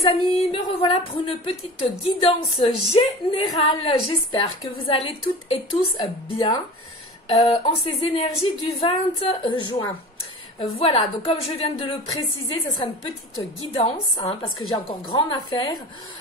les amis, me revoilà pour une petite guidance générale. J'espère que vous allez toutes et tous bien en ces énergies du 20 juin. Voilà, donc comme je viens de le préciser, ce sera une petite guidance, parce que j'ai encore grande affaire.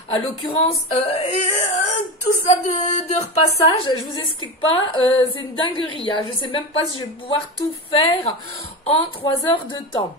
À l'occurrence, tout ça de repassage, je vous explique pas, c'est une dinguerie. Je sais même pas si je vais pouvoir tout faire en 3 heures de temps.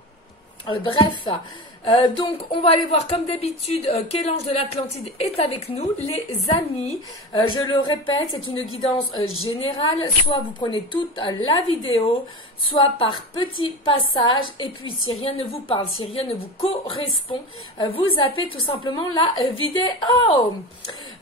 Bref, donc on va aller voir comme d'habitude quel ange de l'Atlantide est avec nous, les amis. Je le répète, c'est une guidance générale, soit vous prenez toute la vidéo, soit par petits passages, et puis si rien ne vous parle, si rien ne vous correspond, vous zappez tout simplement la vidéo.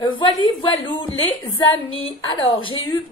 Voilou les amis. Alors j'ai eu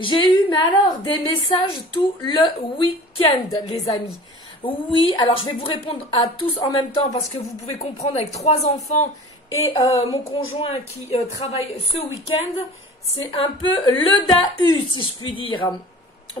des messages tout le week-end, les amis. Oui, alors je vais vous répondre à tous en même temps parce que vous pouvez comprendre avec 3 enfants et mon conjoint qui travaille ce week-end, c'est un peu le dahu si je puis dire.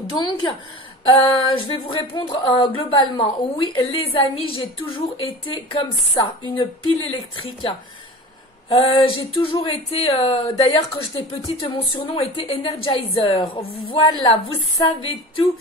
Donc, je vais vous répondre globalement. Oui, les amis, j'ai toujours été comme ça, une pile électrique. J'ai toujours été, d'ailleurs quand j'étais petite, mon surnom était Energizer. Voilà, vous savez tout.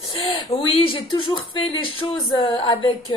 Oui, j'ai toujours fait les choses avec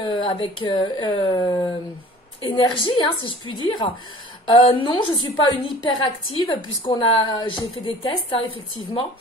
énergie, si je puis dire. Non, je suis pas une hyperactive j'ai fait des tests, effectivement.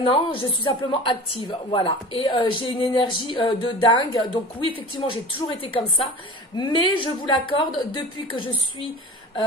Non, je suis simplement active, voilà. Et j'ai une énergie de dingue. Donc oui, effectivement, j'ai toujours été comme ça. Mais je vous l'accorde, depuis que je suis... je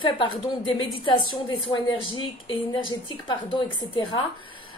fais des méditations, des soins énergétiques, etc.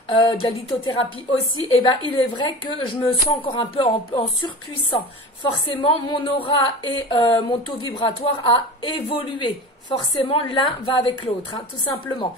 De la lithothérapie aussi, et ben il est vrai que je me sens encore un peu en surpuissant. Forcément, mon aura et mon taux vibratoire a évolué. Forcément, l'un va avec l'autre, tout simplement.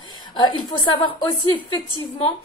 Il faut savoir aussi, effectivement,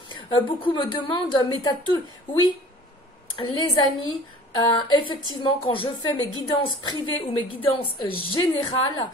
beaucoup me demandent, mais t'as tout... Oui, les amis... effectivement, quand je fais mes guidances privées ou mes guidances générales,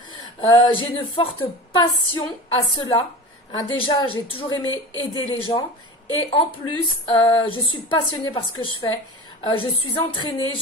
j'ai une forte passion à cela. Déjà, j'ai toujours aimé aider les gens. Et en plus, je suis passionnée par ce que je fais. Je suis entraînée,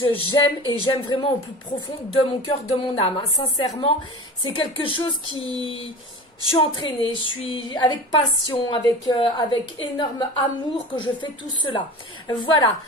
j'aime vraiment au plus profond de mon cœur, de mon âme. Sincèrement, c'est quelque chose qui... Je suis entraînée, je suis avec passion, avec énorme amour que je fais tout cela. Voilà.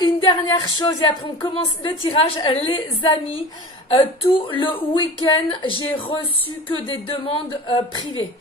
Une dernière chose et après on commence le tirage, les amis. Tout le week-end, j'ai reçu que des demandes privées.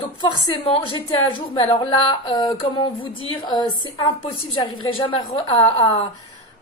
Donc forcément, j'étais à jour. Mais alors là, comment vous dire, c'est impossible. J'arriverai jamais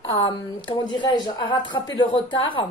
comment dirais-je, à rattraper le retard.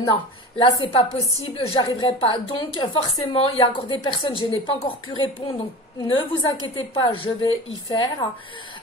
Non, là c'est pas possible, j'arriverai pas. Donc forcément, il y a encore des personnes, je n'ai pas encore pu répondre. Donc ne vous inquiétez pas, je vais y faire.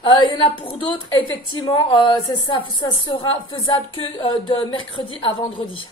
Il y en a pour d'autres, effectivement, ça sera faisable que de mercredi à vendredi.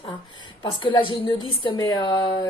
Parce que là, j'ai une liste, mais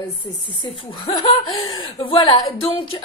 c'est fou. Voilà, donc,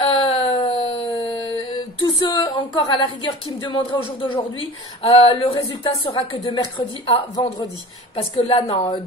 tous ceux encore à la rigueur qui me demanderaient au jour d'aujourd'hui, le résultat sera que de mercredi à vendredi. Parce que là, non,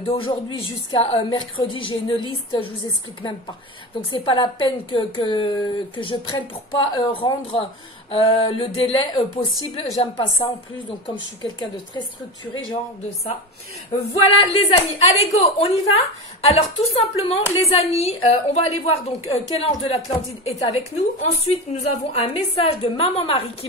d'aujourd'hui jusqu'à mercredi, j'ai une liste, je vous explique même pas. Donc, c'est pas la peine que je prenne pour pas rendre... le délai possible, j'aime pas ça en plus, donc comme je suis quelqu'un de très structuré, genre de ça. Voilà les amis, allez go, on y va. Alors tout simplement les amis, on va aller voir donc quel ange de l'Atlantide est avec nous. Ensuite nous avons un message de Maman Marie qui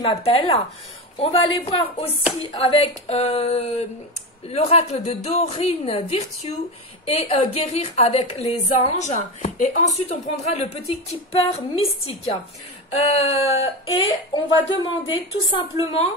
m'appelle. On va aller voir aussi avec l'oracle de Dorine Virtue et guérir avec les anges. Et ensuite on prendra le petit keeper mystique. Et on va demander tout simplement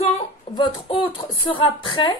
quand votre autre sera prêt,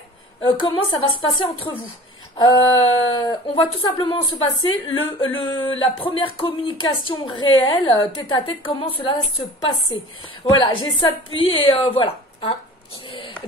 comment ça va se passer entre vous. On va tout simplement se passer la première communication réelle, tête à tête, comment cela va se passer. Voilà, j'ai ça depuis et voilà.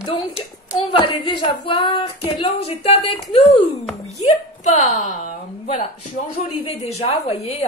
Donc, on va aller déjà voir quel ange est avec nous. Yippa! Voilà, je suis enjolivée déjà, vous voyez,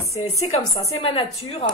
c'est comme ça, c'est ma nature.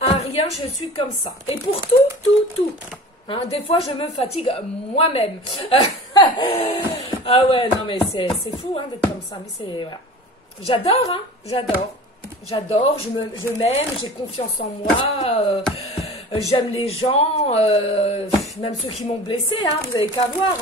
Rien, je suis comme ça. Et pour tout. Des fois, je me fatigue moi-même. Ah ouais, non mais c'est fou d'être comme ça. Mais c'est... Voilà. J'adore, je m'aime, j'ai confiance en moi. J'aime les gens, même ceux qui m'ont blessée, vous avez qu'à voir.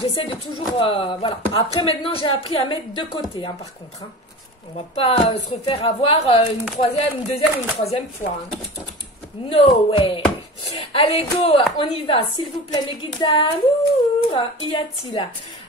J'essaie de toujours, voilà. Après, maintenant, j'ai appris à mettre de côté, hein, par contre. Hein. On va pas se refaire avoir une troisième, une deuxième ou une troisième fois. Hein. No way. Allez, go, on y va. S'il vous plaît, mes guides d'amour. Y a-t-il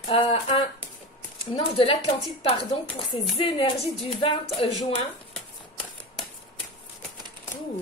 un ange de l'Atlantide, pardon, pour ces énergies du 20 juin? Ouh.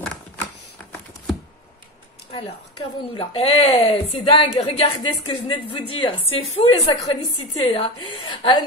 Alors, qu'avons-nous là? Eh, c'est dingue, regardez ce que je venais de vous dire. C'est fou les synchronicités. Hein.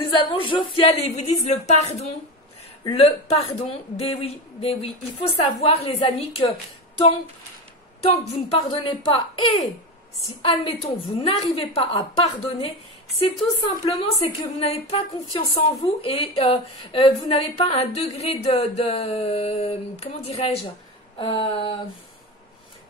Nous avons Jophiel et ils vous disent le pardon. Le pardon, ben oui, ben oui. Il faut savoir, les amis, que tant que vous ne pardonnez pas, et si, admettons, vous n'arrivez pas à pardonner, c'est tout simplement, c'est que vous n'avez pas confiance en vous et vous n'avez pas un degré de comment dirais-je,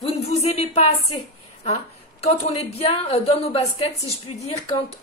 vous ne vous aimez pas assez. Hein. Quand on est bien dans nos baskets, si je puis dire, quand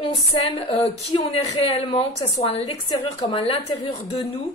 on s'aime, qui on est réellement, que ce soit à l'extérieur comme à l'intérieur de nous,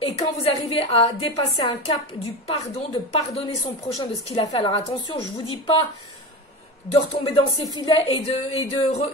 et quand vous arrivez à dépasser un cap du pardon, de pardonner son prochain de ce qu'il a fait. Alors attention, je ne vous dis pas de retomber dans ses filets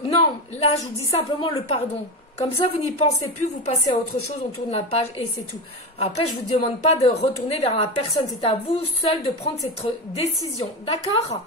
non, là je vous dis simplement le pardon. Comme ça, vous n'y pensez plus, vous passez à autre chose, on tourne la page et c'est tout. Après, je ne vous demande pas de retourner vers la personne. C'est à vous seul de prendre cette décision. D'accord?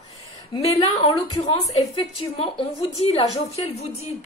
Mais là, en l'occurrence, effectivement, on vous dit, la Jophiel vous dit,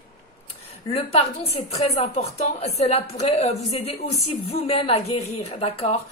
le pardon, c'est très important. Cela pourrait vous aider aussi vous-même à guérir. D'accord?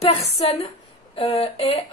Personne est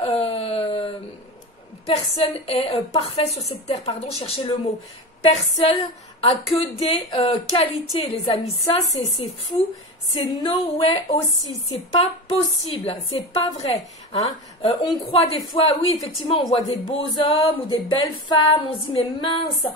parfait sur cette terre. Pardon, cherchez le mot. Personne a que des qualités, les amis. Ça, c'est fou. C'est no way aussi. C'est pas possible. C'est pas vrai. Hein. On croit des fois, oui, effectivement, on voit des beaux hommes ou des belles femmes. On se dit, mais mince,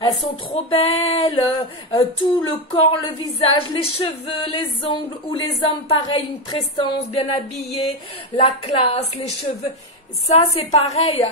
elles sont trop belles. Tout le corps, le visage, les cheveux, les ongles. Ou les hommes, pareil, une prestance, bien habillés, la classe, les cheveux. Ça, c'est pareil,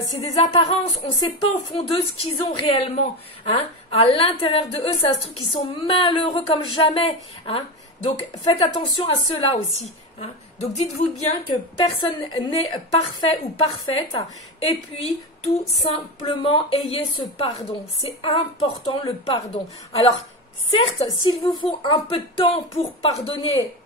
c'est des apparences. On ne sait pas au fond d'eux ce qu'ils ont réellement. Hein. À l'intérieur de eux, ça se trouve qu'ils sont malheureux comme jamais. Hein. Donc, faites attention à cela aussi. Hein. Donc, dites-vous bien que personne n'est parfait ou parfaite. Et puis, tout simplement, ayez ce pardon. C'est important, le pardon. Alors, certes, s'il vous faut un peu de temps pour pardonner,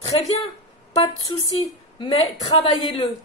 très bien, pas de souci. Mais travaillez le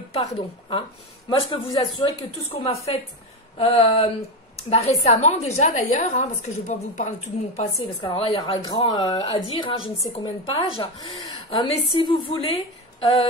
pardon. Hein. Moi, je peux vous assurer que tout ce qu'on m'a fait récemment déjà d'ailleurs, hein, parce que je ne vais pas vous parler tout de mon passé, parce que alors là, il y aura grand à dire, hein, je ne sais combien de pages. Mais si vous voulez,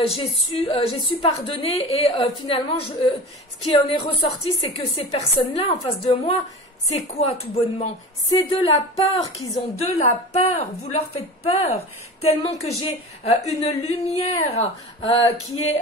j'ai su pardonner et finalement, ce qui en est ressorti, c'est que ces personnes-là en face de moi, c'est quoi tout bonnement? C'est de la peur qu'ils ont, de la peur. Vous leur faites peur, tellement que j'ai une lumière qui est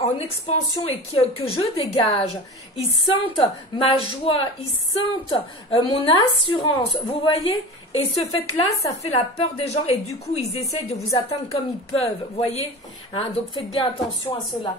en expansion et que je dégage. Ils sentent ma joie, ils sentent mon assurance, vous voyez? Et ce fait-là, ça fait la peur des gens et du coup, ils essayent de vous atteindre comme ils peuvent, vous voyez? Hein, donc faites bien attention à cela.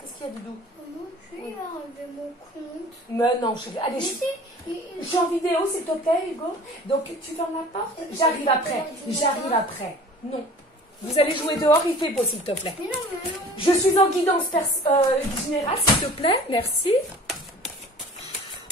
Qu'est-ce qu'il y a, Doudou? Je vais enlever mon compte. Mais non, chérie. Allez, je suis en vidéo, s'il te plaît, Hugo. Donc, tu fermes la porte? J'arrive après. J'arrive après. Non. Vous allez jouer dehors, il fait beau, s'il te plaît. Mais non, mais non. Je suis en guidance générale, s'il te plaît. Merci.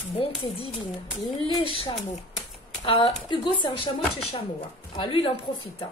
Bonté divine. Les chameaux. Hugo, c'est un chameau de chez Chameau. Hein. Ah, lui, il en profite. Hein.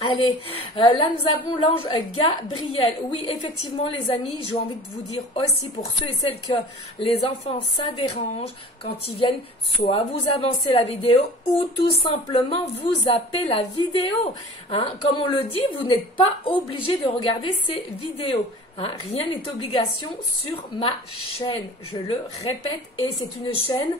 Allez, là nous avons l'ange Gabriel. Oui, effectivement les amis, j'ai envie de vous dire aussi pour ceux et celles que les enfants ça dérange, quand ils viennent, soit vous avancez la vidéo ou tout simplement vous zappez la vidéo. Hein. Comme on le dit, vous n'êtes pas obligé de regarder ces vidéos. Hein. Rien n'est obligation sur ma chaîne, je le répète, et c'est une chaîne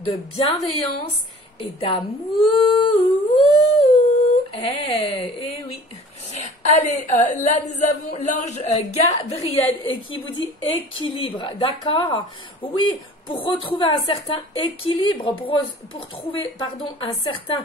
de bienveillance et d'amour. Eh oui. Allez, là nous avons l'ange Gabriel et qui vous dit équilibre, d'accord? Oui, pour retrouver un certain équilibre, pour trouver, pardon, un certain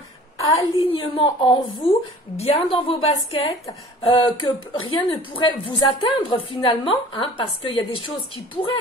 alignement en vous, bien dans vos baskets, que rien ne pourrait vous atteindre finalement, hein, parce qu'il y a des choses qui pourraient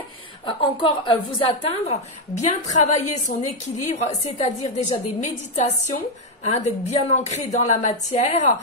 encore vous atteindre, bien travailler son équilibre, c'est-à-dire déjà des méditations, hein, d'être bien ancré dans la matière,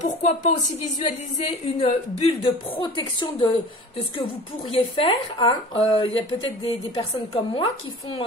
Pourquoi pas aussi visualiser une bulle de protection de ce que vous pourriez faire. Hein. Il y a peut-être des personnes comme moi qui font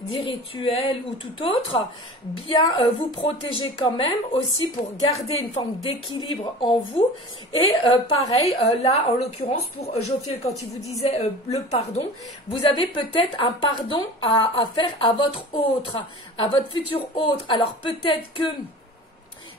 des rituels ou tout autre. Bien vous protéger quand même aussi pour garder une forme d'équilibre en vous. Et pareil, là en l'occurrence pour Jophiel, quand il vous disait le pardon, vous avez peut-être un pardon à faire à votre autre, à votre futur autre. Alors peut-être que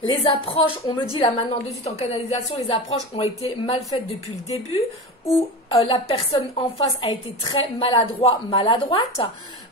les approches, on me dit là maintenant de suite en canalisation, les approches ont été mal faites depuis le début, ou la personne en face a été très maladroite.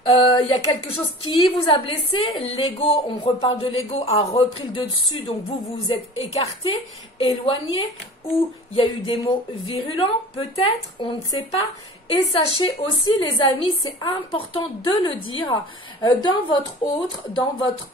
Il y a quelque chose qui vous a blessé, l'ego, on reparle de l'ego, a repris le dessus, donc vous vous êtes écarté, éloigné, ou il y a eu des mots virulents, peut-être, on ne sait pas. Et sachez aussi les amis, c'est important de le dire, dans votre autre, dans votre...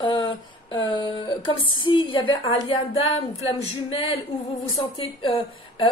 comme s'il y avait un lien d'âme ou flamme jumelle où vous vous sentez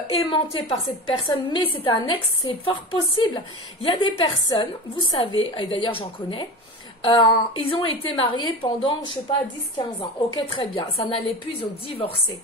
aimanté par cette personne, mais c'est un ex, c'est fort possible. Il y a des personnes, vous savez, et d'ailleurs j'en connais, ils ont été mariés pendant, je sais pas, 10-15 ans. Ok, très bien, ça n'allait plus, ils ont divorcé.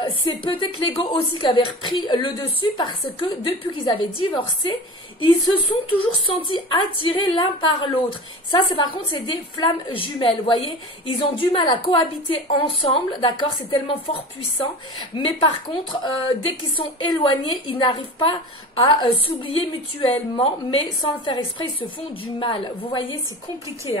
C'est peut-être l'ego aussi qui avait repris le dessus parce que depuis qu'ils avaient divorcé, ils se sont toujours sentis attirés l'un par l'autre. Ça, c'est par contre, c'est des flammes jumelles, vous voyez. Ils ont du mal à cohabiter ensemble, d'accord, c'est tellement fort puissant. Mais par contre, dès qu'ils sont éloignés, ils n'arrivent pas à s'oublier mutuellement, mais sans le faire exprès, ils se font du mal. Vous voyez, c'est compliqué,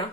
hein.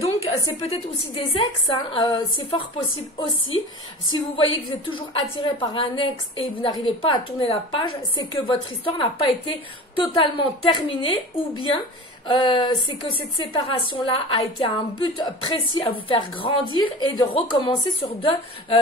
Donc, c'est peut-être aussi des ex, hein, c'est fort possible aussi. Si vous voyez que vous êtes toujours attiré par un ex et vous n'arrivez pas à tourner la page, c'est que votre histoire n'a pas été totalement terminée, ou bien c'est que cette séparation-là a été un but précis à vous faire grandir et de recommencer sur de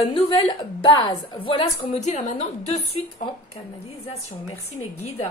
nouvelles bases. Voilà ce qu'on me dit là maintenant de suite en canalisation. Merci mes guides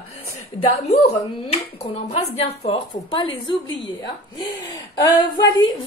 d'amour qu'on embrasse bien fort, faut pas les oublier. Hein.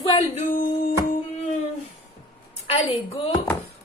Voilou. Allez, go.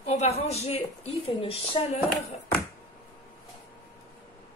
On va ranger. Il fait une chaleur.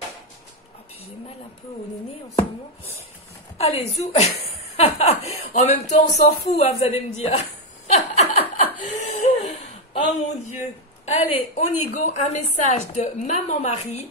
Oh, puis j'ai mal un peu au nez en ce moment. Allez, zou. En même temps, on s'en fout, hein, vous allez me dire. Oh mon Dieu. Allez, on y go. Un message de Maman Marie.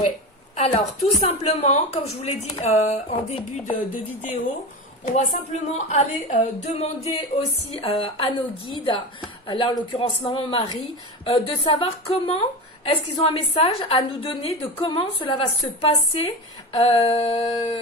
Ouais. Alors, tout simplement, comme je vous l'ai dit en début de vidéo, on va simplement aller demander aussi à nos guides, là en l'occurrence Maman Marie, de savoir comment, est-ce qu'ils ont un message à nous donner de comment cela va se passer, la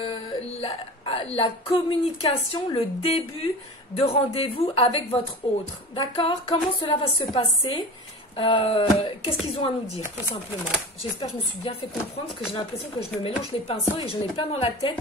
communication, le début de rendez-vous avec votre autre. D'accord? Comment cela va se passer? Qu'est-ce qu'ils ont à nous dire, tout simplement. J'espère que je me suis bien fait comprendre, parce que j'ai l'impression que je me mélange les pinceaux et j'en ai plein dans la tête.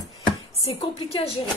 C'est compliqué à gérer.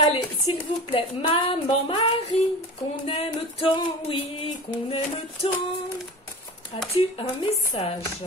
Allez, s'il vous plaît, Maman Marie, qu'on aime tant, oui, qu'on aime tant. As-tu un message?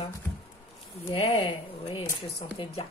Yeah, oui, je le sentais bien.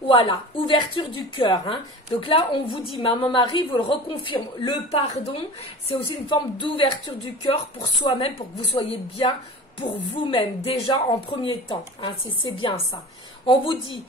Voilà, ouverture du cœur. Hein. Donc là, on vous dit, Maman Marie vous le reconfirme, le pardon, c'est aussi une forme d'ouverture du cœur pour soi-même, pour que vous soyez bien pour vous-même, déjà en premier temps. Hein, c'est bien ça. On vous dit,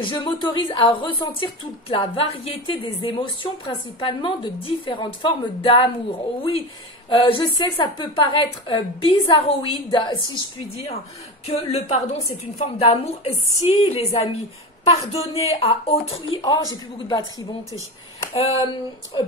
je m'autorise à ressentir toute la variété des émotions, principalement de différentes formes d'amour. Oui, je sais que ça peut paraître bizarroïde, si je puis dire, que le pardon, c'est une forme d'amour. Si, les amis, pardonner à autrui, oh, j'ai plus beaucoup de batterie, montée.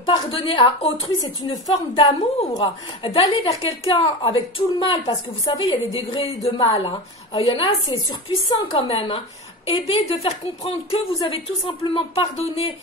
Pardonner à autrui, c'est une forme d'amour. D'aller vers quelqu'un avec tout le mal, parce que vous savez, il y a des degrés de mal. Hein. Il y en a, c'est surpuissant quand même. Hein. Et bien, de faire comprendre que vous avez tout simplement pardonné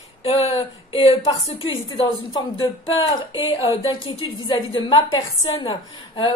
parce qu'ils étaient dans une forme de peur et d'inquiétude vis-à-vis de ma personne.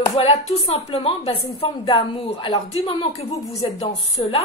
Voilà, tout simplement, ben, c'est une forme d'amour. Alors, du moment que vous êtes dans cela,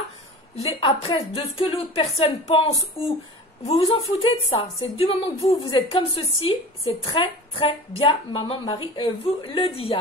après, de ce que l'autre personne pense ou vous vous en foutez de ça. C'est du moment que vous êtes comme ceci, c'est très très bien, Maman Marie vous le dit.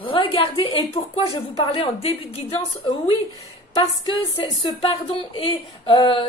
Regardez, et pourquoi je vous parlais en début de guidance, oui, parce que ce pardon et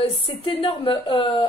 cet énorme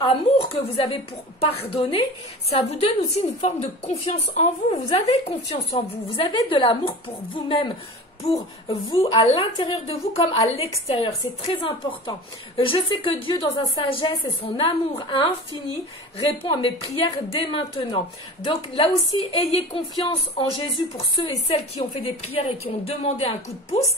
amour que vous avez pour pardonner, ça vous donne aussi une forme de confiance en vous. Vous avez confiance en vous, vous avez de l'amour pour vous-même, pour vous, à l'intérieur de vous comme à l'extérieur. C'est très important. Je sais que Dieu, dans sa sagesse et son amour infini, répond à mes prières dès maintenant. Donc là aussi, ayez confiance en Jésus pour ceux et celles qui ont fait des prières et qui ont demandé un coup de pouce.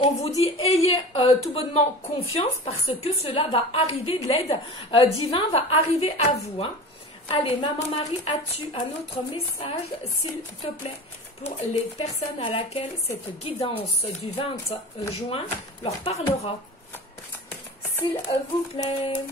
On vous dit, ayez tout bonnement confiance parce que cela va arriver, l'aide divine va arriver à vous. Hein. Allez, Maman Marie, as-tu un autre message, s'il te plaît, pour les personnes à laquelle cette guidance du 20 juin leur parlera? S'il vous plaît,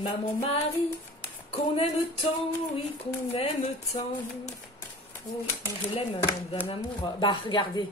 Maman Marie, qu'on aime tant, oui, qu'on aime tant. Oui, je l'aime d'un amour. Bah, regardez.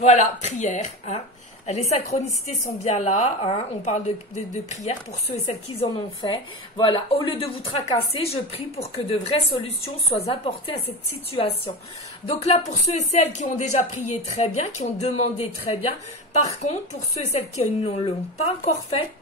Voilà, prière. Hein. Les synchronicités sont bien là. Hein. On parle de prière pour ceux et celles qui en ont fait. Voilà, au lieu de vous tracasser, je prie pour que de vraies solutions soient apportées à cette situation. Donc là, pour ceux et celles qui ont déjà prié très bien, qui ont demandé très bien. Par contre, pour ceux et celles qui ne l'ont pas encore fait,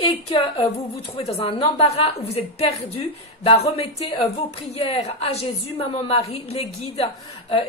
et que vous vous trouvez dans un embarras où vous êtes perdu, bah remettez vos prières à Jésus, Maman Marie, les guides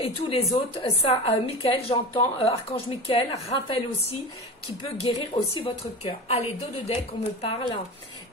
et tous les autres, Saint Michael, j'entends, Archange Michael, Raphaël aussi, qui peut guérir aussi votre cœur. Allez, dos de deck, on me parle.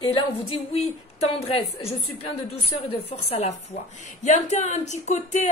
Et là, on vous dit, oui, tendresse, je suis plein de douceur et de force à la fois. Il y a un petit côté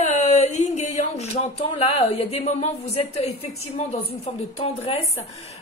yin et yang, j'entends là, il y a des moments où vous êtes effectivement dans une forme de tendresse,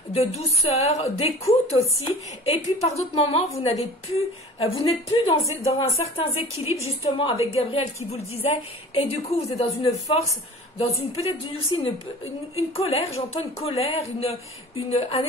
de douceur, d'écoute aussi, et puis par d'autres moments, vous n'êtes plus dans un certain équilibre, justement avec Gabriel qui vous le disait, et du coup, vous êtes dans une force, dans peut-être aussi une colère, j'entends une colère, un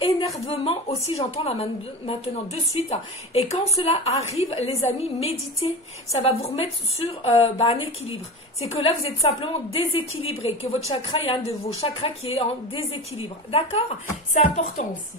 énervement aussi, j'entends là maintenant de suite. Et quand cela arrive, les amis, méditez, ça va vous remettre sur un équilibre. C'est que là, vous êtes simplement déséquilibré, que votre chakra, il y a un de vos chakras qui est en déséquilibre. D'accord? C'est important aussi.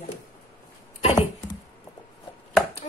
Allez.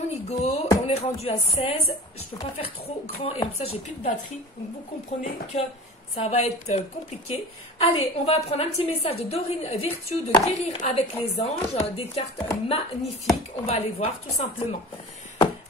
On y go, on est rendu à 16, je ne peux pas faire trop grand et en plus ça j'ai plus de batterie, donc vous comprenez que ça va être compliqué. Allez, on va prendre un petit message de Dorine Virtue de guérir avec les anges, des cartes magnifiques, on va aller voir tout simplement.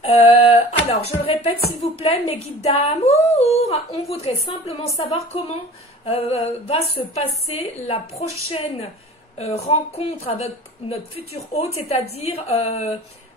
Alors, je le répète s'il vous plaît, mes guides d'amour, on voudrait simplement savoir comment va se passer la prochaine rencontre avec notre futur hôte, c'est-à-dire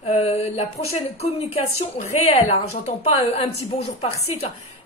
la prochaine communication réelle. Hein. J'entends pas un petit bonjour par-ci.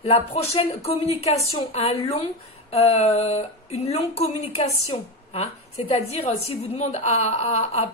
La prochaine communication, une longue communication. Hein. C'est-à-dire, si vous demande à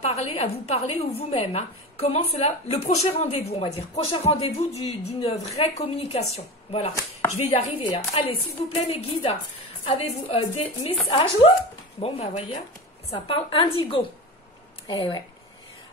vous parler ou vous-même. Hein. Comment cela... Le prochain rendez-vous, on va dire. Prochain rendez-vous d'une vraie communication. Voilà. Je vais y arriver. Hein. Allez, s'il vous plaît, mes guides, avez-vous des messages? Bon, ben, voyez, ça parle indigo. Eh ouais.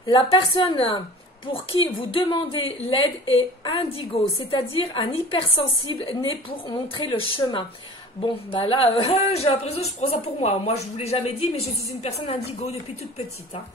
La personne pour qui vous demandez l'aide est indigo, c'est-à-dire un hypersensible né pour montrer le chemin. Bon, bah là, j'ai l'impression que je prends ça pour moi. Moi, je ne vous l'ai jamais dit, mais je suis une personne indigo depuis toute petite. Hein.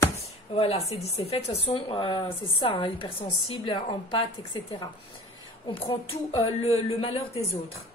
Voilà, c'est dit, c'est fait. De toute façon, c'est ça, hein, hypersensible, empathe, etc. On prend tout le malheur des autres.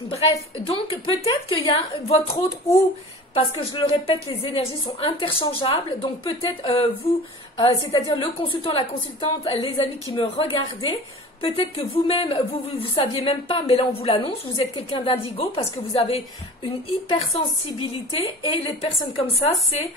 Bref, donc peut-être qu'il y a votre autre ou... Parce que je le répète, les énergies sont interchangeables. Donc peut-être vous, c'est-à-dire le consultant, la consultante, les amis qui me regardaient, peut-être que vous-même, vous saviez même pas, mais là on vous l'annonce, vous êtes quelqu'un d'indigo parce que vous avez une hypersensibilité et les personnes comme ça, c'est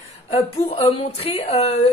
pour montrer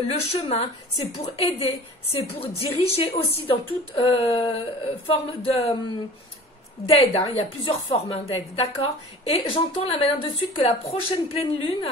le chemin, c'est pour aider, c'est pour diriger aussi dans toute forme d'aide, hein. Il y a plusieurs formes hein, d'aide, d'accord? Et j'entends là maintenant de suite que la prochaine pleine lune,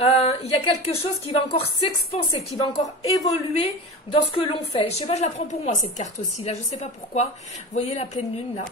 il y a quelque chose qui va encore s'expanser, qui va encore évoluer dans ce que l'on fait. Je sais pas, je la prends pour moi cette carte aussi, là, je sais pas pourquoi. Vous voyez la pleine lune, là?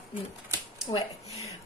Ouais,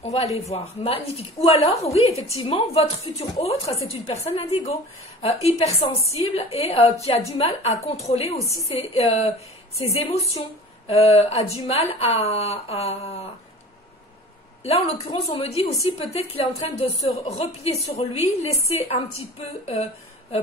on va aller voir. Magnifique. Ou alors, oui, effectivement, votre futur autre, c'est une personne indigo, hypersensible et qui a du mal à contrôler aussi ses émotions, a du mal à... Là, en l'occurrence, on me dit aussi peut-être qu'il est en train de se replier sur lui, laisser un petit peu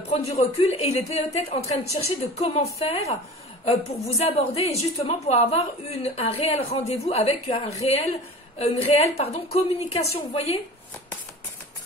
prendre du recul et il est peut-être en train de chercher de comment faire pour vous aborder et justement pour avoir un réel rendez-vous avec une réelle communication. Vous voyez?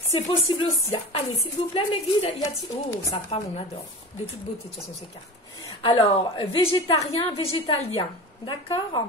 C'est possible aussi. Allez, s'il vous plaît, mes guides. Oh, ça parle, on adore. De toute beauté, de toute façon, ces cartes. Alors, végétarien, végétalien. D'accord?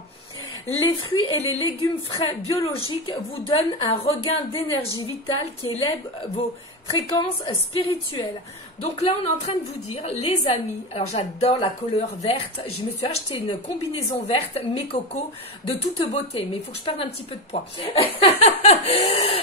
Les fruits et les légumes frais biologiques vous donnent un regain d'énergie vitale qui élève vos fréquences spirituelles. Donc là, on est en train de vous dire, les amis, alors j'adore la couleur verte. Je me suis acheté une combinaison verte, mes cocos, de toute beauté. Mais il faut que je perde un petit peu de poids.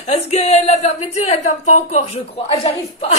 Parce que la fermeture, elle ne ferme pas encore, je crois. Ah, j'arrive pas.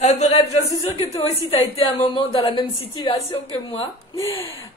Bref, je suis sûre que toi aussi tu as été un moment dans la même situation que moi.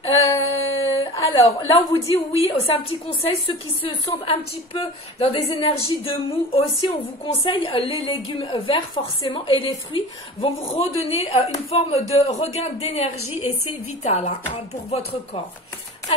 Alors, là on vous dit oui, c'est un petit conseil, ceux qui se sentent un petit peu dans des énergies de mou, aussi on vous conseille les légumes verts forcément, et les fruits vont vous redonner une forme de regain d'énergie, et c'est vital hein, pour votre corps.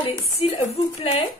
Allez, s'il vous plaît,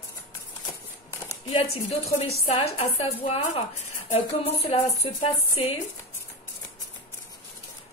y a-t-il d'autres messages à savoir comment cela va se passer?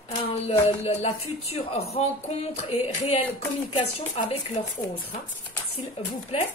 La future rencontre et réelle communication avec leur autre. Hein. S'il vous plaît,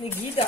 les guides.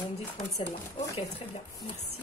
On me dit de prendre celle-là. Ok, très bien, merci.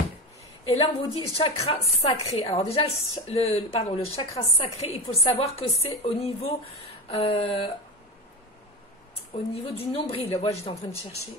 Et là, on vous dit chakra sacré. Alors déjà, le chakra sacré, il faut savoir que c'est au niveau du nombril. Moi, j'étais en train de chercher.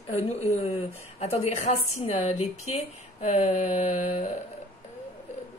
Attendez, racines, les pieds.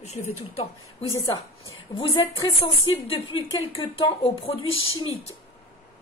Je le fais tout le temps. Oui, c'est ça. Vous êtes très sensible depuis quelque temps aux produits chimiques,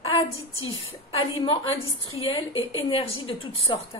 additifs, aliments industriels et énergie de toutes sortes.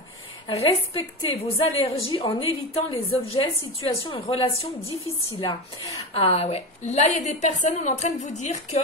Respectez vos allergies en évitant les objets, situations et relations difficiles. Ah ouais. Là, il y a des personnes, on est en train de vous dire que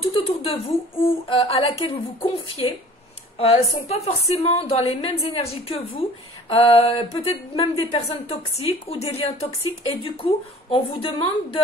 tout autour de vous ou à laquelle vous vous confiez, ne sont pas forcément dans les mêmes énergies que vous, peut-être même des personnes toxiques ou des liens toxiques, et du coup on vous demande de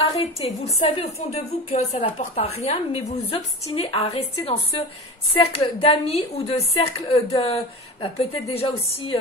arrêter. Vous le savez au fond de vous que ça n'apporte à rien, mais vous obstinez à rester dans ce cercle d'amis ou de cercle de peut-être déjà aussi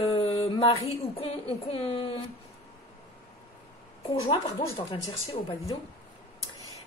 mari ou conjoint, pardon, j'étais en train de chercher, oh bah dis donc.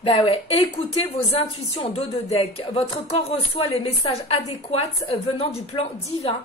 Ben ouais, écoutez vos intuitions en dos de deck. Votre corps reçoit les messages adéquats venant du plan divin.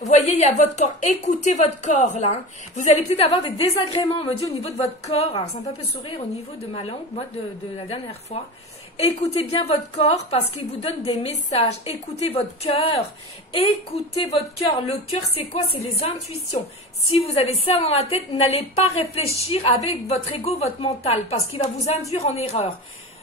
Vous voyez, il y a votre corps. Écoutez votre corps, là. Vous allez peut-être avoir des désagréments, on me dit, au niveau de votre corps. Alors, ça me fait un peu sourire au niveau de ma langue, moi, de la dernière fois. Écoutez bien votre corps parce qu'il vous donne des messages. Écoutez votre cœur. Écoutez votre cœur. Le cœur, c'est quoi? C'est les intuitions. Si vous avez ça dans la tête, n'allez pas réfléchir avec votre ego, votre mental, parce qu'il va vous induire en erreur.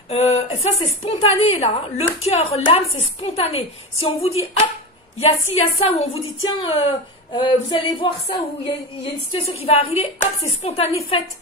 Ça, c'est spontané, là. Hein. Le cœur, l'âme, c'est spontané. Si on vous dit, hop, il y a ci, il y a ça, ou on vous dit, tiens, vous allez voir ça, ou il y a une situation qui va arriver, hop, c'est spontané, faites.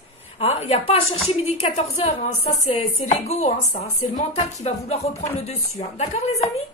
Il n'y a pas à chercher midi 14h, hein. Ça c'est l'ego, hein, ça. C'est le mental qui va vouloir reprendre le dessus. Hein. D'accord les amis?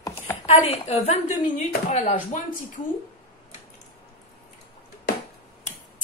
Allez, 22 minutes. Oh là là, je bois un petit coup.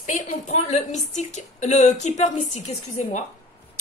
Et on prend le mystique, le keeper mystique, excusez-moi.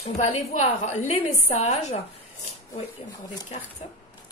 On va aller voir les messages. Oui, il y a encore des cartes.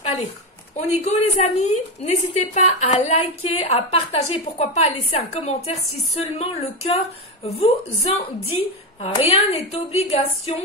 Allez, on y go les amis. N'hésitez pas à liker, à partager, pourquoi pas à laisser un commentaire si seulement le cœur vous en dit. Rien n'est obligation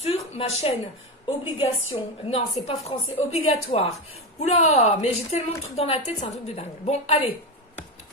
sur ma chaîne. Obligation. Non, c'est pas français. Obligatoire. Oula, mais j'ai tellement de trucs dans la tête, c'est un truc de dingue. Bon, allez.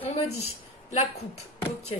On me dit. La coupe. Ok.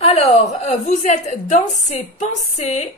Alors, vous êtes dans ses pensées.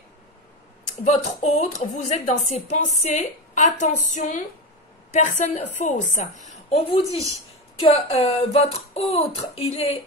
Votre autre, vous êtes dans ses pensées. Attention, personne fausse. On vous dit que votre autre, il est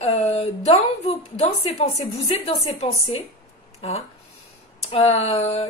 dans ses pensées, vous êtes dans ses pensées, hein,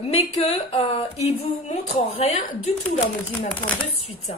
mais que il vous montre rien du tout, là on me dit maintenant de suite.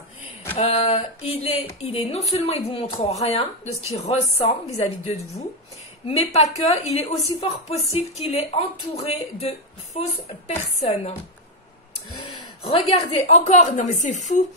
Il est non seulement il vous montre rien de ce qu'il ressent vis-à-vis de vous, mais pas que, il est aussi fort possible qu'il est entouré de fausses personnes. Regardez, encore, non mais c'est fou,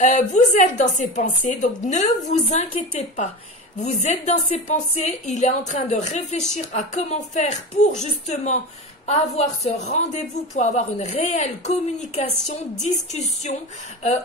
vous êtes dans ses pensées, donc ne vous inquiétez pas. Vous êtes dans ses pensées, il est en train de réfléchir à comment faire pour justement avoir ce rendez-vous, pour avoir une réelle communication, discussion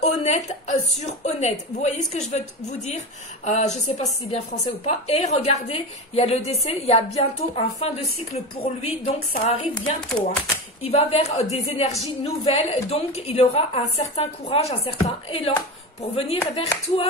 honnête sur honnête. Vous voyez ce que je veux vous dire? Je ne sais pas si c'est bien français ou pas. Et regardez, il y a le décès, il y a bientôt un fin de cycle pour lui, donc ça arrive bientôt. Hein. Il va vers des énergies nouvelles, donc il aura un certain courage, un certain élan pour venir vers toi.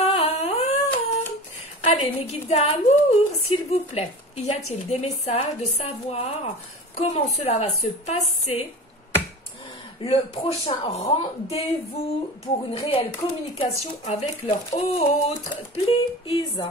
Allez, mes guides d'amour, s'il vous plaît, y a-t-il des messages de savoir comment cela va se passer? le prochain rendez-vous pour une réelle communication avec leur autre. Please.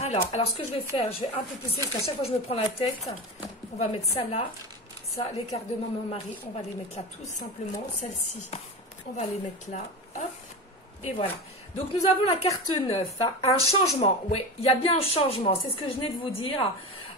Alors ce que je vais faire, je vais un peu pousser parce qu'à chaque fois que je me prends la tête, on va mettre ça là. Ça, les cartes de maman Marie, on va les mettre là tout simplement. Celle-ci, on va les mettre là. Hop. Et voilà. Donc nous avons la carte 9. Hein, un changement. Oui, il y a bien un changement. C'est ce que je venais de vous dire.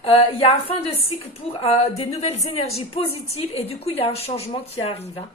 Il y a un fin de cycle pour des nouvelles énergies positives. Et du coup, il y a un changement qui arrive. Hein.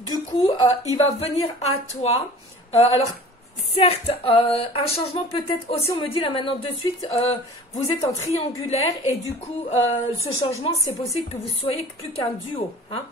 Du coup, il va venir à toi. Alors, certes, un changement peut-être aussi, on me dit là maintenant de suite, vous êtes en triangulaire. Et du coup, ce changement, c'est possible que vous soyez plus qu'un duo. Hein.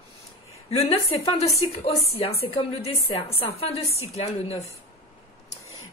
Le 9, c'est fin de cycle aussi. Hein, c'est comme le dessert. C'est un fin de cycle, hein, le 9.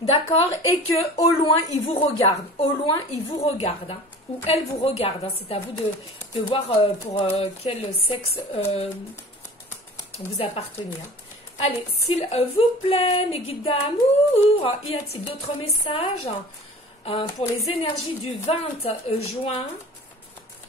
D'accord. Et que au loin, il vous regarde. Au loin, il vous regarde. Hein, ou elle vous regarde. Hein, c'est à vous de voir pour quel sexe vous appartenez. Hein. Allez, s'il vous plaît, mes guides d'amour, y a-t-il d'autres messages pour les énergies du 20 juin,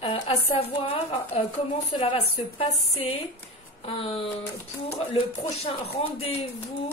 à savoir comment cela va se passer pour le prochain rendez-vous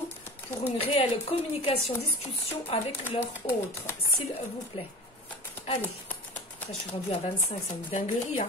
pour une réelle communication, discussion avec leur autre, s'il vous plaît. Allez, là, je suis rendue à 25, c'est une dinguerie. Hein.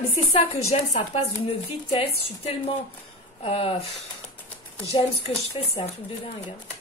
Mais c'est ça que j'aime, ça passe d'une vitesse, je suis tellement... j'aime ce que je fais, c'est un truc de dingue. Hein.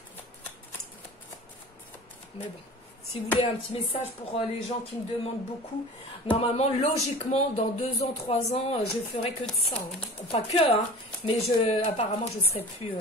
Mais bon, si vous voulez un petit message pour les gens qui me demandent beaucoup, normalement, logiquement, dans 2 ans, 3 ans, je ferai que de ça. Hein. Pas que, hein, mais apparemment, je ne serai plus...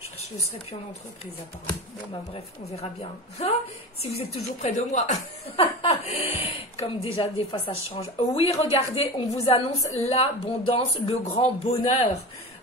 je ne serai plus en entreprise, apparemment. Bon, bah bref, on verra bien. Si vous êtes toujours près de moi. Comme déjà, des fois, ça change. Oui, regardez, on vous annonce l'abondance, le grand bonheur.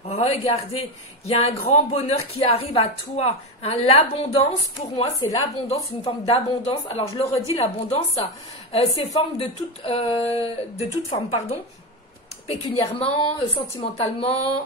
Regardez, il y a un grand bonheur qui arrive à toi. Hein. L'abondance, pour moi, c'est l'abondance, une forme d'abondance. Alors, je le redis, l'abondance, c'est forme de toute forme, pardon. Pécuniairement, sentimentalement,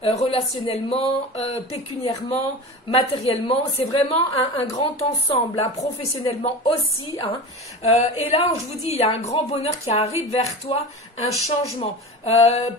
relationnellement, pécuniairement, matériellement, c'est vraiment un grand ensemble, hein, professionnellement aussi. Hein. Et là, je vous dis, il y a un grand bonheur qui arrive vers toi, un changement.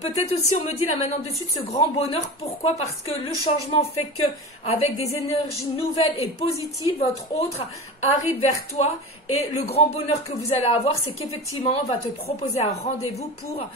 Peut-être aussi, on me dit là maintenant de suite, ce grand bonheur, pourquoi? Parce que le changement fait que, avec des énergies nouvelles et positives, votre autre arrive vers toi. Et le grand bonheur que vous allez avoir, c'est qu'effectivement, on va te proposer un rendez-vous pour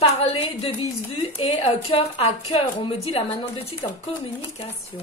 parler de visu et cœur à cœur. On me dit là maintenant de suite en communication.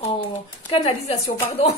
En canalisation, pardon.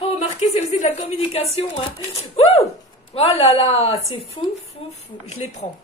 Oh, remarquez, c'est aussi de la communication. Hein. Ouh, oh là là, c'est fou, fou, fou. Je les prends.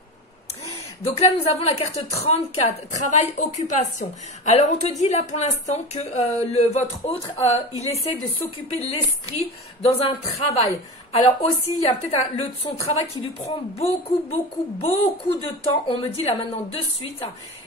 Donc là, nous avons la carte 34, travail, occupation. Alors, on te dit là pour l'instant que votre autre, il essaie de s'occuper de l'esprit dans un travail. Alors aussi, il y a peut-être son travail qui lui prend beaucoup de temps. On me dit là maintenant de suite.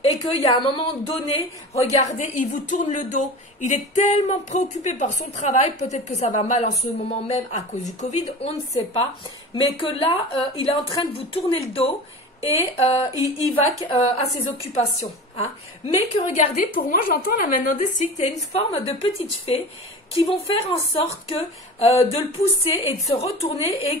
Et qu'il y a un moment donné, regardez, il vous tourne le dos. Il est tellement préoccupé par son travail, peut-être que ça va mal en ce moment même à cause du Covid, on ne sait pas. Mais que là, il est en train de vous tourner le dos. Et il va à ses occupations. Hein. Mais que regardez, pour moi, j'entends là maintenant dessus qu'il y a une forme de petites fées qui vont faire en sorte que de le pousser et de se retourner et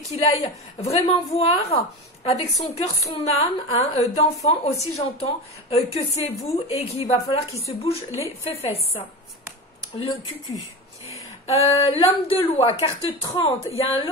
qu'il aille vraiment voir avec son cœur, son âme, hein, d'enfant aussi j'entends que c'est vous et qu'il va falloir qu'il se bouge les fesses. Le cucu. L'homme de loi, carte 30, il y a un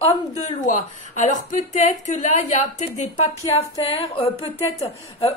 homme de loi. Alors peut-être que là, il y a peut-être des papiers à faire, peut-être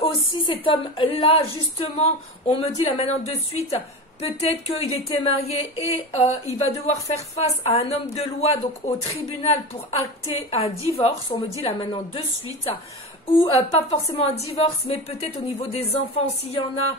aussi cet homme-là, justement, on me dit là maintenant de suite, peut-être qu'il était marié et il va devoir faire face à un homme de loi, donc au tribunal pour acter un divorce, on me dit là maintenant de suite, ou pas forcément un divorce, mais peut-être au niveau des enfants, s'il y en a,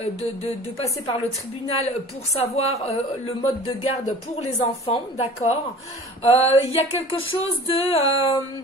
de passer par le tribunal pour savoir le mode de garde pour les enfants, d'accord. Il y a quelque chose de...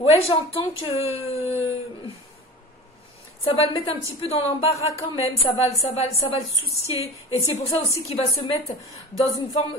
ouais, j'entends que... ça va le mettre un petit peu dans l'embarras quand même, ça va le soucier. Et c'est pour ça aussi qu'il va se mettre dans une forme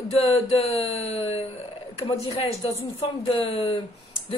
comment dirais-je, dans une forme de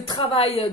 travail,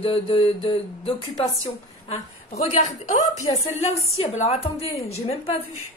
d'occupation. Hein. Regardez, oh, puis il y a celle-là aussi. Alors attendez, j'ai même pas vu.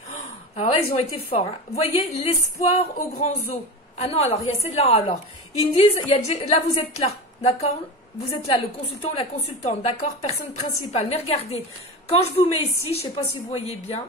Alors là, ils ont été forts. Hein. Vous voyez, l'espoir aux grands eaux. Ah non, alors il y a celle-là. Alors, ils me disent, là vous êtes là, d'accord? vous êtes là, le consultant ou la consultante, d'accord? Personne principale. Mais regardez, quand je vous mets ici, je ne sais pas si vous voyez bien.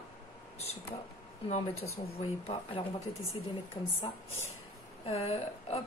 Je sais pas. Non, mais de toute façon, vous ne voyez pas. Alors, on va peut-être essayer de les mettre comme ça. Hop.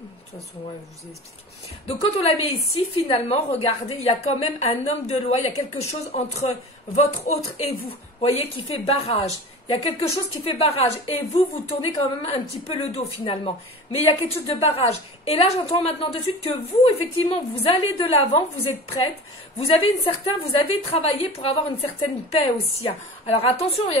De toute façon, ouais, je vous ai expliqué. Donc, quand on la met ici, finalement, regardez, il y a quand même un homme de loi. Il y a quelque chose entre votre autre et vous. Vous voyez, qui fait barrage. Il y a quelque chose qui fait barrage. Et vous, vous tournez quand même un petit peu le dos, finalement. Mais il y a quelque chose de barrage. Et là, j'entends maintenant de suite que vous, effectivement, vous allez de l'avant, vous êtes prête. Vous avez travaillé pour avoir une certaine paix aussi. Hein. Alors, attention, il y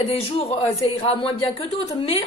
a des jours, ça ira moins bien que d'autres. Mais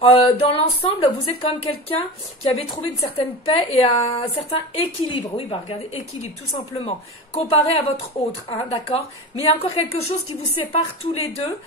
dans l'ensemble, vous êtes quand même quelqu'un qui avait trouvé une certaine paix et un certain équilibre. Oui, bah regardez, équilibre, tout simplement. Comparé à votre autre, hein, d'accord? Mais il y a encore quelque chose qui vous sépare tous les deux.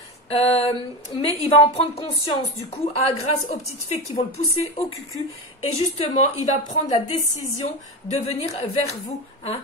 Mais il va en prendre conscience du coup grâce aux petites fées qui vont le pousser au cucu et justement il va prendre la décision de venir vers vous, hein.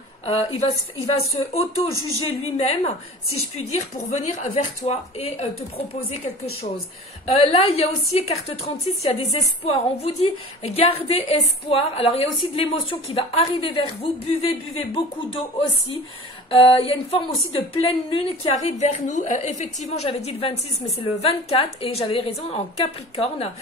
Il va se auto-juger lui-même, si je puis dire, pour venir vers toi et te proposer quelque chose. Là, il y a aussi, carte 36, il y a des espoirs. On vous dit, gardez espoir. Alors, il y a aussi de l'émotion qui va arriver vers vous. Buvez beaucoup d'eau aussi. Il y a une forme aussi de pleine lune qui arrive vers nous. Effectivement, j'avais dit le 26, mais c'est le 24 et j'avais raison en Capricorne.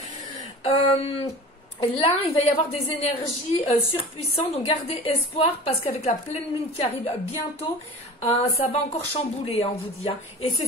Là, il va y avoir des énergies surpuissantes, donc gardez espoir parce qu'avec la pleine lune qui arrive bientôt, ça va encore chambouler, hein, on vous dit. Hein. Et c'est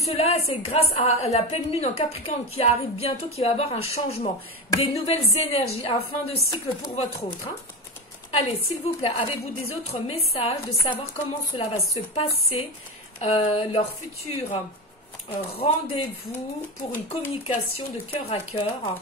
grâce à la pleine lune en Capricorne qui arrive bientôt qu'il va y avoir un changement, des nouvelles énergies, un fin de cycle pour votre autre. Hein. Allez, s'il vous plaît, avez-vous des autres messages de savoir comment cela va se passer, leur futur rendez-vous pour une communication de cœur à cœur.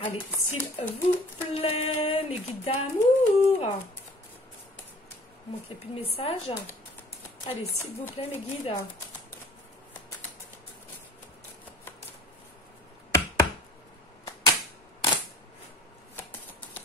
Allez, s'il vous plaît, mes guides d'amour. Il manque plus de messages. Allez, s'il vous plaît, mes guides.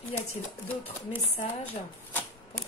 Y a-t-il d'autres messages?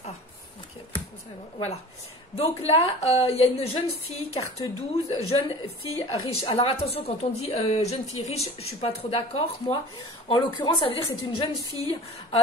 Ah, ok. Voilà. Donc là, il y a une jeune fille, carte 12, jeune fille riche. Alors attention, quand on dit jeune fille riche, je ne suis pas trop d'accord, moi. En l'occurrence, ça veut dire que c'est une jeune fille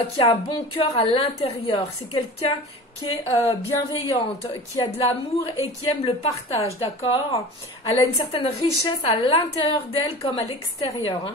qui a un bon cœur à l'intérieur. C'est quelqu'un qui est bienveillante, qui a de l'amour et qui aime le partage, d'accord? Elle a une certaine richesse à l'intérieur d'elle comme à l'extérieur.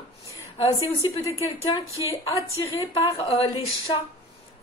Hein. C'est aussi peut-être quelqu'un qui est attiré par les chats.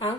Hein.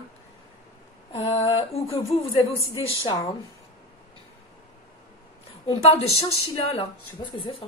Ou que vous avez aussi des chats. Hein. On parle de chinchilla, là. Je sais pas ce que c'est, ça.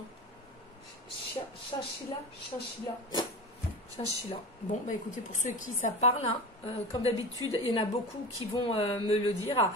Chinchilla. Bon, bah écoutez, pour ceux qui ça parle, hein, comme d'habitude, il y en a beaucoup qui vont me le dire.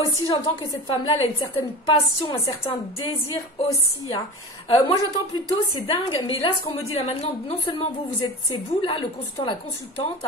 Aussi, j'entends que cette femme-là, elle a une certaine passion, un certain désir aussi. Hein. Moi, j'entends plutôt, c'est dingue, mais là, ce qu'on me dit là maintenant, non seulement c'est vous, là, le consultant, la consultante,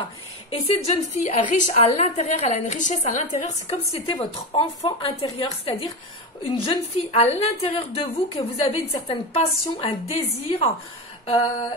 et cette jeune fille riche à l'intérieur, elle a une richesse à l'intérieur, c'est comme si c'était votre enfant intérieur, c'est-à-dire une jeune fille à l'intérieur de vous, que vous avez une certaine passion, un désir,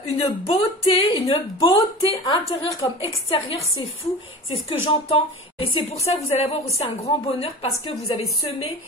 une beauté intérieure comme extérieure, c'est fou, c'est ce que j'entends. Et c'est pour ça que vous allez avoir aussi un grand bonheur parce que vous avez semé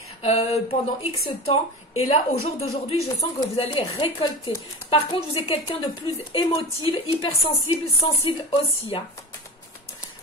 pendant X temps. Et là, au jour d'aujourd'hui, je sens que vous allez récolter. Par contre, vous êtes quelqu'un de plus émotive, hypersensible, sensible aussi. Hein.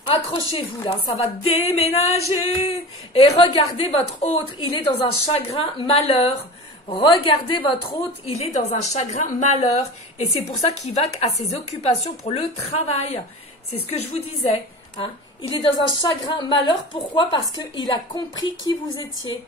Accrochez-vous là, ça va déménager. Et regardez votre autre, il est dans un chagrin malheur. Regardez votre hôte, il est dans un chagrin malheur. Et c'est pour ça qu'il va à ses occupations pour le travail. C'est ce que je vous disais. Hein. Il est dans un chagrin malheur. Pourquoi? Parce qu'il a compris qui vous étiez.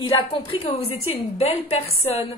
Il a compris que vous étiez une belle personne.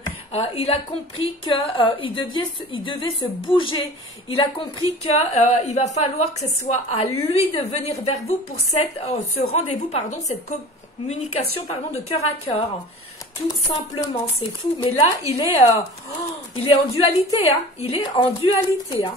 Il a compris qu'il devait se bouger. Il a compris qu'il va falloir que ce soit à lui de venir vers vous pour ce rendez-vous, cette communication de cœur à cœur. Tout simplement, c'est fou. Mais là, il est en dualité. Hein. Il est en dualité. Hein.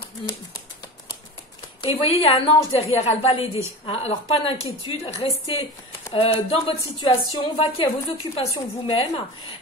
Et vous voyez, il y a un ange derrière. Elle va l'aider. Hein. Alors, pas d'inquiétude. Restez dans votre situation. Vaquez à vos occupations vous-même.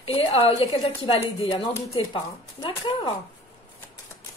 Et il y a quelqu'un qui va l'aider. N'en doutez pas. Hein. D'accord.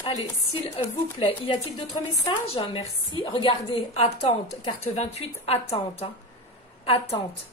Allez, s'il vous plaît. Y a-t-il d'autres messages? Merci. Regardez. Attente. Carte 28. Attente. Hein. Attente.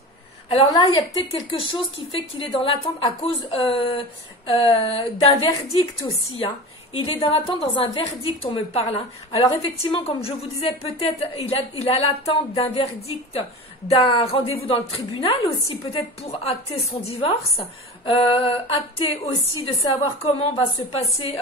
Alors là, il y a peut-être quelque chose qui fait qu'il est dans l'attente à cause d'un verdict aussi. Hein. Il est dans l'attente, dans un verdict, on me parle. Hein. Alors effectivement, comme je vous disais, peut-être il a l'attente d'un verdict, d'un rendez-vous dans le tribunal aussi, peut-être pour acter son divorce. Acter aussi de savoir comment va se passer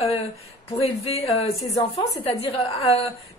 pour élever ses enfants, c'est-à-dire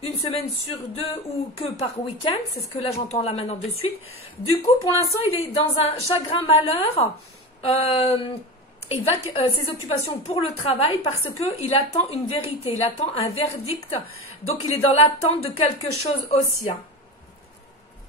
une semaine sur 2 ou que par week-end. C'est ce que là j'entends là maintenant de suite. Du coup, pour l'instant, il est dans un chagrin malheur. Il va ses occupations pour le travail parce qu'il attend une vérité, il attend un verdict. Donc il est dans l'attente de quelque chose aussi. Hein.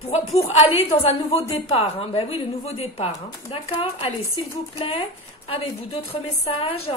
Pour aller dans un nouveau départ. Hein. Ben oui, le nouveau départ. Hein. D'accord? Allez, s'il vous plaît, avez-vous d'autres messages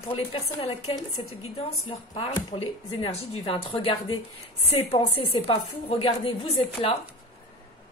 pour les personnes à laquelle cette guidance leur parle, pour les énergies du 20? Regardez, ces pensées, c'est pas fou. Regardez, vous êtes là.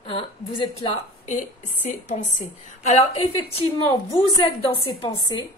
Hein, vous êtes là et ces pensées. Alors, effectivement, vous êtes dans ces pensées.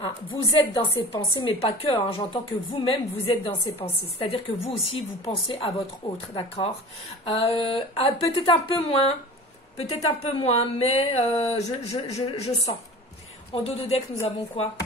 Hein, vous êtes dans ces pensées, mais pas que. Hein, j'entends que vous-même, vous êtes dans ces pensées. C'est-à-dire que vous aussi, vous pensez à votre autre, d'accord? Peut-être un peu moins, mais je sens. En dos de deck, nous avons quoi?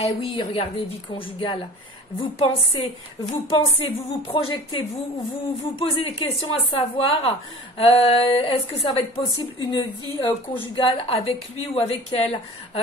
Eh oui, regardez, vie conjugale. Vous pensez, vous vous projetez, vous posez des questions à savoir, est-ce que ça va être possible une vie conjugale avec lui ou avec elle?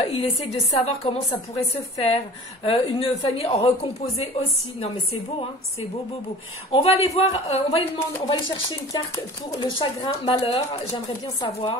Il essaie de savoir comment ça pourrait se faire, une famille recomposée aussi. Non mais c'est beau, hein, c'est beau, beau, beau. On va aller voir, on va aller chercher une carte pour le chagrin malheur. J'aimerais bien savoir.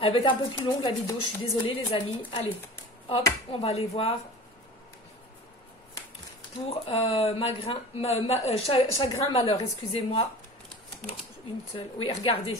Elle va être un peu plus longue la vidéo, je suis désolée les amis. Allez, hop, on va aller voir. Pour chagrin malheur, excusez-moi. Non, une seule. Oui, regardez.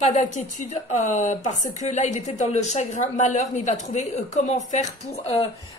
Pas d'inquiétude, parce que là, il est peut-être dans le chagrin malheur, mais il va trouver comment faire pour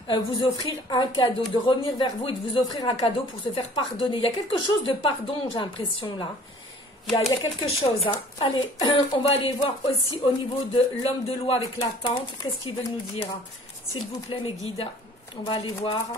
vous offrir un cadeau, de revenir vers vous et de vous offrir un cadeau pour se faire pardonner. Il y a quelque chose de pardon, j'ai l'impression, là. Il y a quelque chose. Hein. Allez, on va aller voir aussi au niveau de l'homme de loi avec l'attente. Qu'est-ce qu'ils veulent nous dire? S'il vous plaît, mes guides. On va aller voir.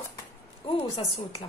Oh, ça saute là.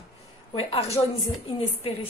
Ouais, argent inespéré.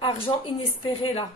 Argent inespéré là.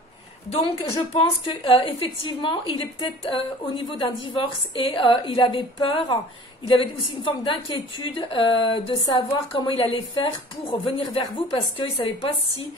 Donc, je pense que effectivement, il est peut-être au niveau d'un divorce et il avait peur. Il avait aussi une forme d'inquiétude de savoir comment il allait faire pour venir vers vous parce qu'il ne savait pas si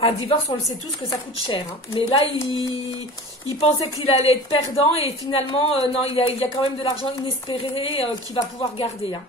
un divorce, on le sait tous que ça coûte cher. Hein. Mais là, il pensait qu'il allait être perdant et finalement, non, il y a quand même de l'argent inespéré qu'il va pouvoir garder. Hein.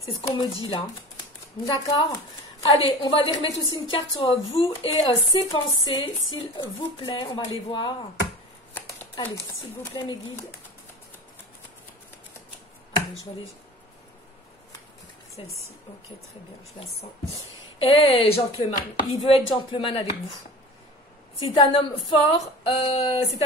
C'est ce qu'on me dit là. D'accord? Allez, on va aller remettre aussi une carte sur vous et ses pensées, s'il vous plaît. On va aller voir. Allez, s'il vous plaît, mes guides. Allez, je vais aller... Celle-ci. Ok, très bien, je la sens. Eh, gentleman. Il veut être gentleman avec vous. C'est un homme fort, c'est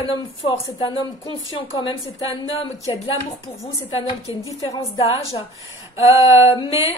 un homme confiant quand même, c'est un homme qui a de l'amour pour vous, c'est un homme qui a une différence d'âge, mais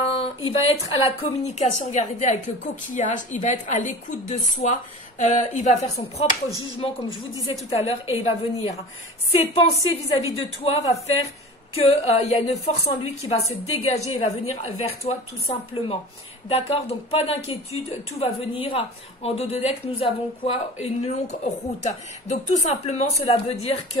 il va être à la communication, regardez, avec le coquillage, il va être à l'écoute de soi, il va faire son propre jugement, comme je vous disais tout à l'heure, et il va venir. Ses pensées vis-à-vis de toi va faire qu'il y a une force en lui qui va se dégager et va venir vers toi tout simplement. D'accord? Donc pas d'inquiétude, tout va venir. En dos de deck, nous avons quoi? Une longue route. Donc tout simplement, cela veut dire que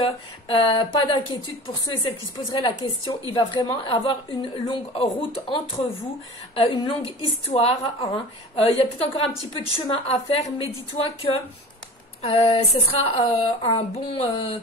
pas d'inquiétude pour ceux et celles qui se poseraient la question. Il va vraiment avoir une longue route entre vous, une longue histoire. Hein. Il y a peut-être encore un petit peu de chemin à faire, mais dis-toi que ce sera un bon...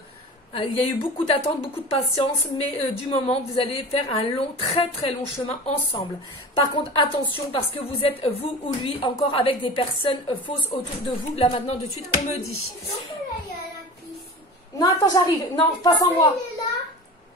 il y a eu beaucoup d'attente, beaucoup de patience, mais du moment, vous allez faire un long, très très long chemin ensemble. Par contre, attention, parce que vous êtes, vous ou lui, encore avec des personnes fausses autour de vous. Là, maintenant, de suite, on me dit. Non, attends, j'arrive. Non, pas sans moi.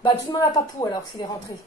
Bah, tu demandes à Papou, alors, s'il est rentré.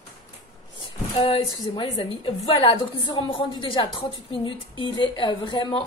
Excusez-moi, les amis. Voilà, donc nous serons rendus déjà à 38 minutes. Il est vraiment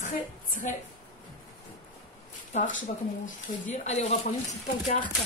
très, très... je ne sais pas comment je peux dire. Allez, on va prendre une petite pancarte.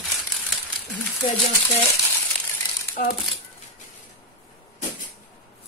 Vite fait, bien fait. Hop.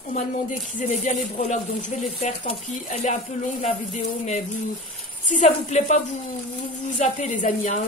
On m'a demandé qu'ils aimaient bien les breloques, donc je vais les faire. Tant pis, elle est un peu longue la vidéo, mais si ça ne vous plaît pas, vous zappez les amis. Hein.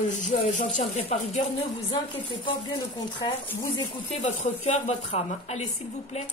J'en tiendrai pas rigueur. Ne vous inquiétez pas, bien au contraire. Vous écoutez votre cœur, votre âme. Hein. Allez, s'il vous plaît.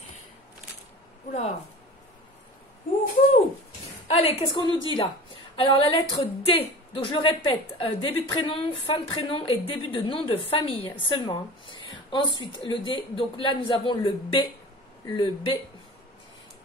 Oula. Wouhou. Allez, qu'est-ce qu'on nous dit là? Alors, la lettre D. Donc, je le répète, début de prénom, fin de prénom et début de nom de famille seulement. Hein. Ensuite, le D. Donc là, nous avons le B. Le B.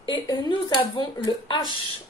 Et nous avons le H,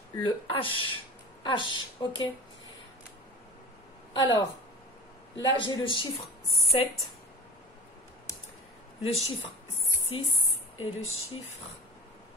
H, ok. Alors, là j'ai le chiffre 7, le chiffre 6 et le chiffre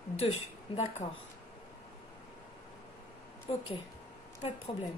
2, d'accord. Ok, pas de problème.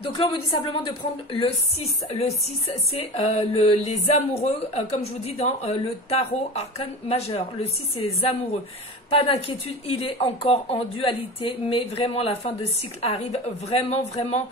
Donc là, on me dit simplement de prendre le 6. Le 6, c'est les amoureux, comme je vous dis dans le tarot arcane majeur. Le 6, c'est les amoureux. Pas d'inquiétude, il est encore en dualité, mais vraiment la fin de cycle arrive vraiment, vraiment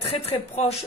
très, très proche.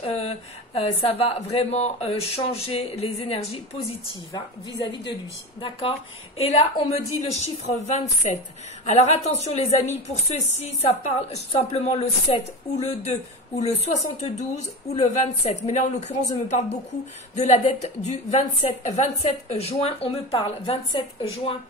Ça va vraiment changer les énergies positives vis-à-vis de lui. D'accord? Et là, on me dit le chiffre 27. Alors attention les amis, pour ceux-ci, ça parle simplement le 7 ou le 2 ou le 72 ou le 27. Mais là, en l'occurrence, je me parle beaucoup de la date du 27. 27 juin, on me parle. 27 juin.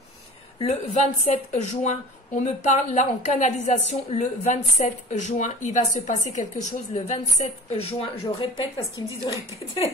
Le 27 juin, on me parle là en canalisation le 27 juin. Il va se passer quelque chose le 27 juin. Je répète parce qu'ils me disent de répéter.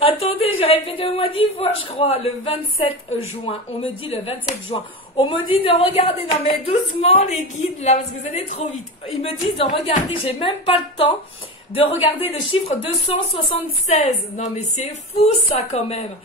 Attendez, j'ai répété au moins 10 fois, je crois. Le 27 juin. On me dit le 27 juin. On me dit de regarder. Non mais doucement les guides là parce que vous allez trop vite. Ils me disent de regarder. J'ai même pas le temps de regarder le chiffre 276. Non mais c'est fou ça quand même.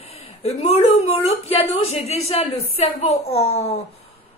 Mollo, piano, j'ai déjà le cerveau en...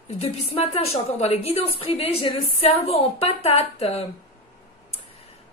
Depuis ce matin, je suis encore dans les guidances privées, j'ai le cerveau en patate.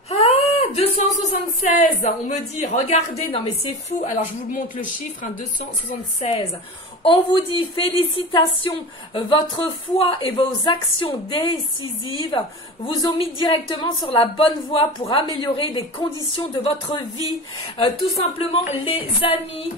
Ah, 276, on me dit, regardez, non mais c'est fou. Alors je vous montre le chiffre, 276. On vous dit félicitations, votre foi et vos actions décisives vous ont mis directement sur la bonne voie pour améliorer les conditions de votre vie. Tout simplement les amis,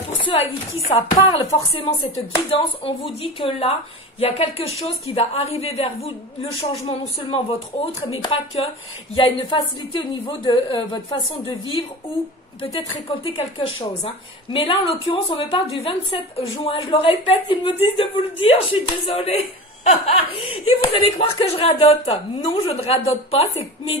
pour ceux à qui ça parle forcément cette guidance, on vous dit que là, il y a quelque chose qui va arriver vers vous, le changement non seulement votre autre, mais pas que. Il y a une facilité au niveau de votre façon de vivre ou peut-être récolter quelque chose. Mais là, en l'occurrence, on me parle du 27 juin. Je le répète, ils me disent de vous le dire, je suis désolée. Et vous allez croire que je radote. Non, je ne radote pas, c'est mes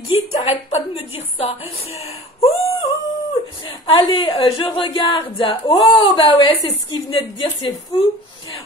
guides qui n'arrêtent pas de me dire ça. Ouh. Allez, je regarde. Oh, bah ouais, c'est ce qu'il venait de dire, c'est fou.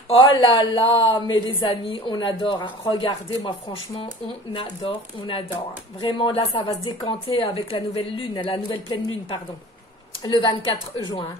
Oh là là, mais les amis, on adore. Regardez, moi franchement, on adore, on adore. Vraiment, là, ça va se décanter avec la nouvelle lune, la nouvelle pleine lune, pardon. Le 24 juin.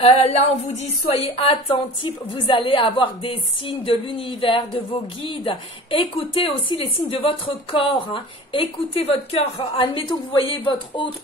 Là, on vous dit, soyez attentifs, vous allez avoir des signes de l'univers, de vos guides. Écoutez aussi les signes de votre corps. Écoutez votre cœur. Admettons que vous voyez votre hôte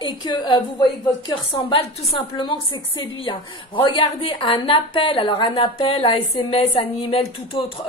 et que vous voyez que votre cœur s'emballe, tout simplement, c'est que c'est lui. Regardez un appel. Alors, un appel, un SMS, un email, tout autre.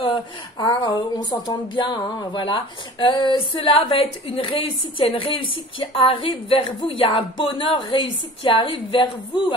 On s'entend bien, voilà. Cela va être une réussite. Il y a une réussite qui arrive vers vous. Il y a un bonheur réussi qui arrive vers vous.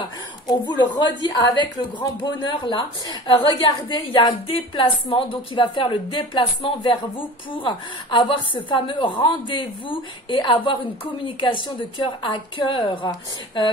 On vous le redit avec le grand bonheur là. Regardez, il y a un déplacement, donc il va faire le déplacement vers vous pour avoir ce fameux rendez-vous et avoir une communication de cœur à cœur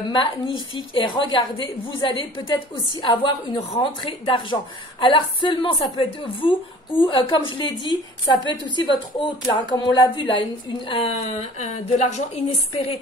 magnifique. Et regardez, vous allez peut-être aussi avoir une rentrée d'argent. Alors seulement ça peut être vous ou comme je l'ai dit, ça peut être aussi votre hôte là, comme on l'a vu là, de l'argent inespéré.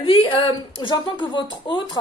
Lui, j'entends que votre hôte,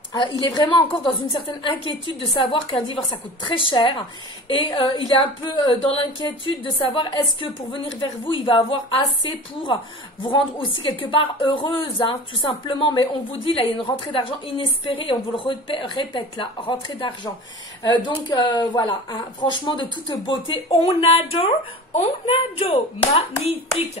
il est vraiment encore dans une certaine inquiétude de savoir qu'un divorce ça coûte très cher et il est un peu dans l'inquiétude de savoir est-ce que pour venir vers vous il va avoir assez pour vous rendre aussi quelque part heureuse, tout simplement. Mais on vous dit là il y a une rentrée d'argent inespérée et on vous le répète là, rentrée d'argent. Donc voilà, franchement de toute beauté, on adore. On adore, magnifique.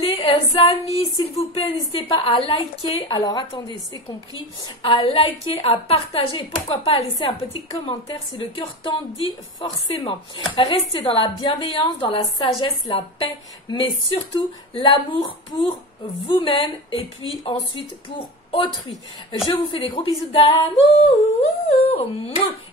Les amis, s'il vous plaît, n'hésitez pas à liker. Alors, attendez, c'est compris. À liker, à partager et pourquoi pas à laisser un petit commentaire si le cœur t'en dit forcément. Restez dans la bienveillance, dans la sagesse, la paix, mais surtout l'amour pour vous-même et puis ensuite pour autrui. Je vous fais des gros bisous d'amour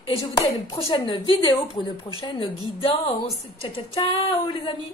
et je vous dis à une prochaine vidéo pour une prochaine guidance. Ciao, ciao, ciao les amis.